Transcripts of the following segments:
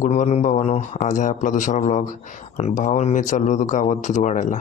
Good morning भावानो. आज आहे आपला दुसरा ब्लॉग आणि भावानं मी चाललो होतो गावात दूध वाढायला.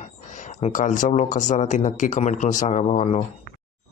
आणि कालचा ब्लॉग कसा झाला ते नक्की कमेंट करून सांगा भावांनो.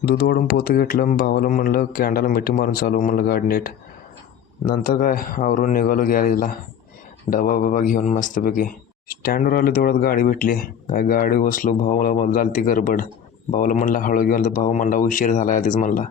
दूध वाढून पोतं घेतलं, भावाला म्हणलं कॅन्डाला मिठी मारून चालू म्हणलं गाडी नीट. नंतर काय आवरून निघालो गॅरेजला डबा बिबा घेऊन मस्तपैकी. स्टँडवर आलो तेवढ्यात गाडी भेटली. काय गाडी बसलो, भावाला झालती गडबड. भावाला म्हणलं हळू घेऊन, तर भाऊ म्हणला उशीर झाला आधीच म्हणला.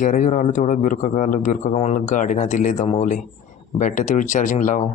गॅरेजवर आलो तेवढं बिरकाका आलं. बिरकाका म्हणलं गाडी ना तिले दमवले, बॅटरी तेवढी चार्जिंग लाव.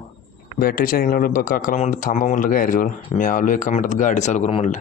बॅटरी चार्जिंग लावलं. काकाला म्हणलं थांबा म्हणलं गॅरेजवर, मी आलो एका मिनिटात गाडी चालू करून म्हणलं.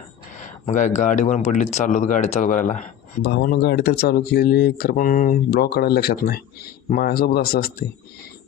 मग काय गाडी बंद पडली, चाललो गाडी चालू करायला. भावानं गाडी तर चालू केली खरं पण ब्लॉक काढायला लक्षात नाही. माझ्यासोबत असं असते,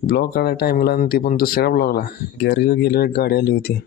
ब्लॉक काढायला टाईमला आणि ते पण दुसऱ्या ब्लॉकला. गॅरेजवर गेल्यावर एक गाडी आली होती.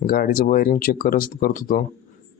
गाडीचं वायरिंग चेक करत होतो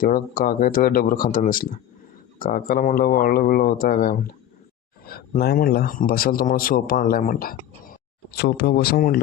तेवढा काका त्याचा डबर खांता नसला. काकाला म्हणलं वाळलं बिळलं होता काय म्हणलं. नाही म्हणला, बसायला तुम्हाला सोफा आणलाय म्हणला. सोफ्यावर बसा म्हटलं.